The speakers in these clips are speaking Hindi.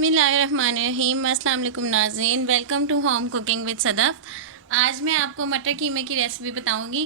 बिस्मिल्लाहिर्रहमानिर्रहीम। अस्सलाम वालेकुम नाज़रीन, welcome to home cooking with Sadaf. आज मैं आपको मटर कीमे की रेसिपी बताऊंगी।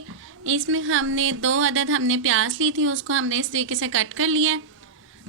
इसमें हमने 2 अदद प्याज ली थी, उसको हमने इस तरीके से कट कर लिया।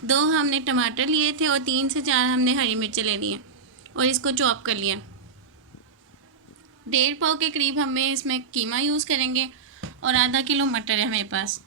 2 हमने टमाटर लिए थे और 3 से 4 हमने हरी मिर्चें ले ली हैं और इसको चॉप कर लिया। 1.5 पाव के करीब हमें इसमें कीमा यूज़ करेंगे और आधा किलो मटर है हमारे पास।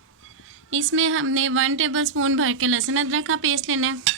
इसमें हमने 1 टेबल स्पून भर के लहसुन अदरक का पेस्ट लेना है।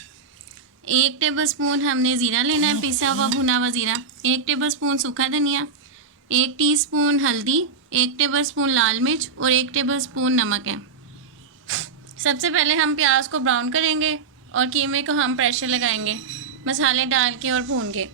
1 टेबल स्पून हमने ज़ीरा लेना है, पिसा हुआ भुना हुआ ज़ीरा। 1 टेबल स्पून सूखा धनिया, 1 टीस्पून हल्दी, 1 टेबल स्पून लाल मिर्च और 1 टेबल स्पून नमक है। सबसे पहले हम प्याज को ब्राउन करेंगे और कीमे को हम प्रेशर लगाएंगे मसाले डाल के और भून के।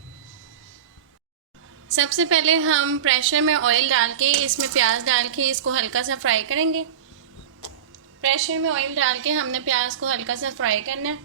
सबसे पहले हम प्रेशर में ऑयल डाल के इसमें प्याज डाल के इसको हल्का सा फ्राई करेंगे। प्रेशर में ऑयल डाल के हमने प्याज को हल्का सा फ्राई करना है,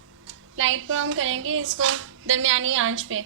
लाइट ब्राउन करेंगे इसको दरमियानी आंच पे।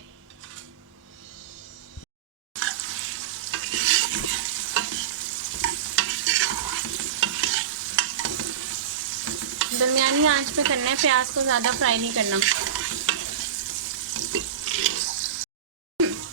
दरमियानी आंच पे करना है, प्याज को ज़्यादा फ्राई नहीं करना।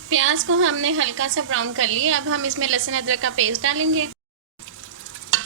प्याज को हमने हल्का सा ब्राउन कर लिया। अब हम इसमें लहसुन अदरक का पेस्ट डालेंगे।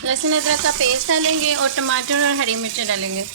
लहसुन अदरक का पेस्ट डालेंगे और टमाटर और हरी मिर्चें डालेंगे।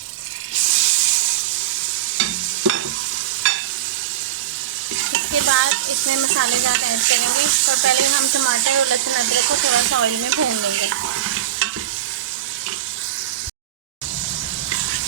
इसके बाद इसमें मसाले ज़्यादा ऐड करेंगे और पहले हम टमाटर और लहसुन अदरक को थोड़ा सा ऑयल में भून लेंगे।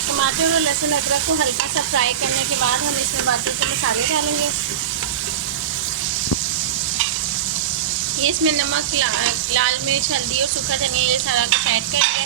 टमाटर और लहसुन अदरक को हल्का सा फ्राई करने के बाद हम इसमें बाकी के मसाले डालेंगे। ये इसमें नमक, लाल मिर्च, हल्दी और सूखा धनिया ये सारा कुछ ऐड करेंगे।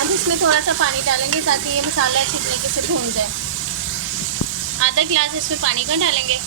अब इसमें थोड़ा सा पानी डालेंगे ताकि ये मसाला अच्छी तरीके से भून जाए। आधा गिलास इसमें पानी का डालेंगे।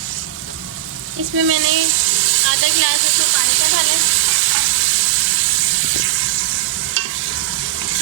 इसमें मैंने आधा गिलास इसमें पानी का डाला।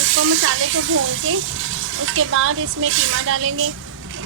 इसको मसाले को भून के उसके बाद इसमें कीमा डालेंगे,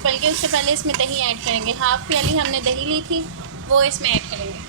बल्कि उससे पहले इसमें दही ऐड करेंगे। हाफ़ प्याली हमने दही ली थी, वो इसमें ऐड करेंगे।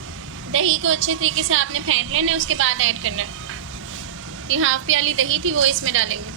दही को अच्छे तरीके से आपने फेंट लेना है, उसके बाद ऐड करना है। ये हाफ़ प्याली दही थी, वो इसमें डालेंगे।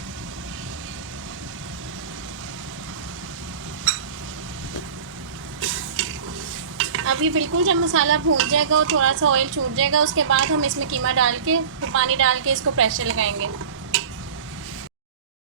अब ये बिल्कुल जब मसाला भून जाएगा और थोड़ा सा ऑयल छूट जाएगा, उसके बाद हम इसमें कीमा डाल के पानी डाल के इसको प्रेशर लगाएंगे।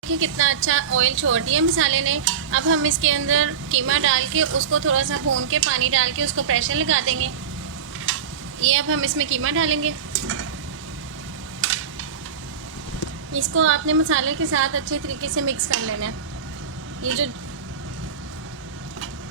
देखिए कितना अच्छा ऑयल छोड़ दिया मसाले ने। अब हम इसके अंदर कीमा डाल के उसको थोड़ा सा भून के पानी डाल के उसको प्रेशर लगा देंगे। ये अब हम इसमें कीमा डालेंगे। इसको आपने मसाले के साथ अच्छे तरीके से मिक्स कर लेना है। ये जो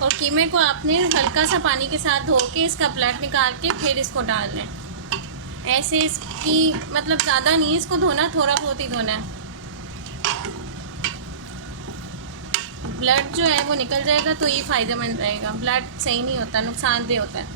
और कीमे को आपने हल्का सा पानी के साथ धो के इसका ब्लड निकाल के फिर इसको डालना है। ऐसे इसकी मतलब ज़्यादा नहीं इसको धोना, थोड़ा बहुत ही धोना है। ब्लड जो है वो निकल जाएगा तो ये फ़ायदेमंद रहेगा। ब्लड सही नहीं होता, नुकसानदेह होता है।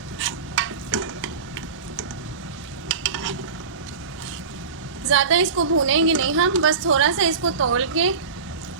ज़्यादा इसको भूनेंगे नहीं हम, बस थोड़ा सा इसको तोड़ के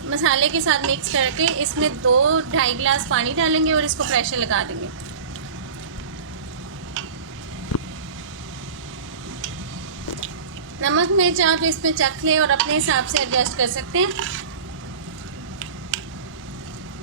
मसाले के साथ मिक्स करके इसमें 2-2.5 गिलास पानी डालेंगे और इसको प्रेशर लगा देंगे। नमक मिर्च आप इसमें चख लें और अपने हिसाब से एडजस्ट कर सकते हैं।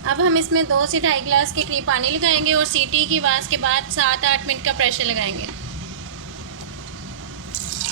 अब हम इसमें 2 से 2.5 गिलास के करीब पानी लगाएंगे और सीटी की आवाज़ के बाद 7-8 मिनट का प्रेशर लगाएंगे।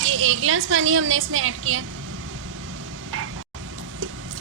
ये 1 गिलास पानी हमने इसमें ऐड किया।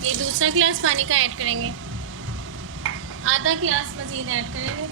ये दूसरा गिलास पानी का ऐड करेंगे। आधा गिलास मज़ीद ऐड करेंगे।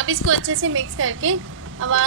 अब इसको अच्छे से मिक्स करके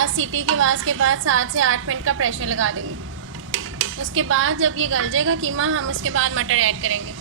सीटी की आवाज़ के बाद 7 से 8 मिनट का प्रेशर लगा देंगे। उसके बाद जब ये गल जाएगा कीमा, हम उसके बाद मटर ऐड करेंगे।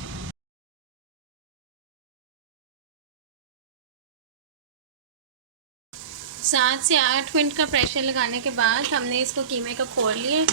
7 से 8 मिनट का प्रेशर लगाने के बाद हमने इसको कीमे को खोल लिया।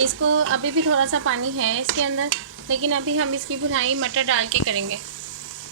इसको अभी भी थोड़ा सा पानी है इसके अंदर, लेकिन अभी हम इसकी भुनाई मटर डाल के करेंगे।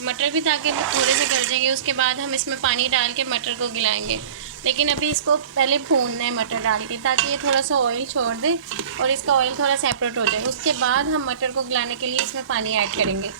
मटर भी ताकि थोड़े से गल जाएंगे, उसके बाद हम इसमें पानी डाल के मटर को गिलाएंगे। लेकिन अभी इसको पहले भूनना है मटर डाल के, ताकि ये थोड़ा सा ऑयल छोड़ दे और इसका ऑयल थोड़ा सेपरेट हो जाए। उसके बाद हम मटर को गिलाने के लिए इसमें पानी ऐड करेंगे।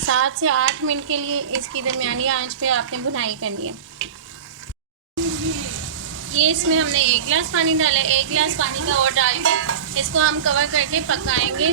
7 से 8 मिनट के लिए इसकी दरमियानी आंच पे आपने भुनाई करनी है। ये इसमें हमने 1 गिलास पानी डाला है। 1 गिलास पानी का और डाल के इसको हम कवर करके पकाएंगे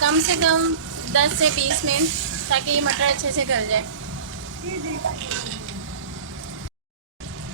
कम से कम 10 से 20 मिनट, ताकि ये मटर अच्छे से गल जाए।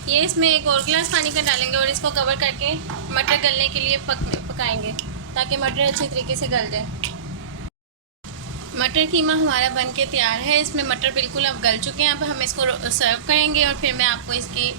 ये इसमें 1 और गिलास पानी का डालेंगे और इसको कवर करके मटर गलने के लिए पकाएंगे, ताकि मटर अच्छे तरीके से गल जाए। मटर कीमा हमारा बनके तैयार है। इसमें मटर बिल्कुल अब गल चुके हैं। अब हम इसको सर्व करेंगे और फिर मैं आपको इसकी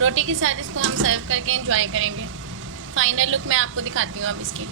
रोटी के साथ इसको हम सर्व करके एंजॉय करेंगे। फाइनल लुक मैं आपको दिखाती हूँ अब इसकी।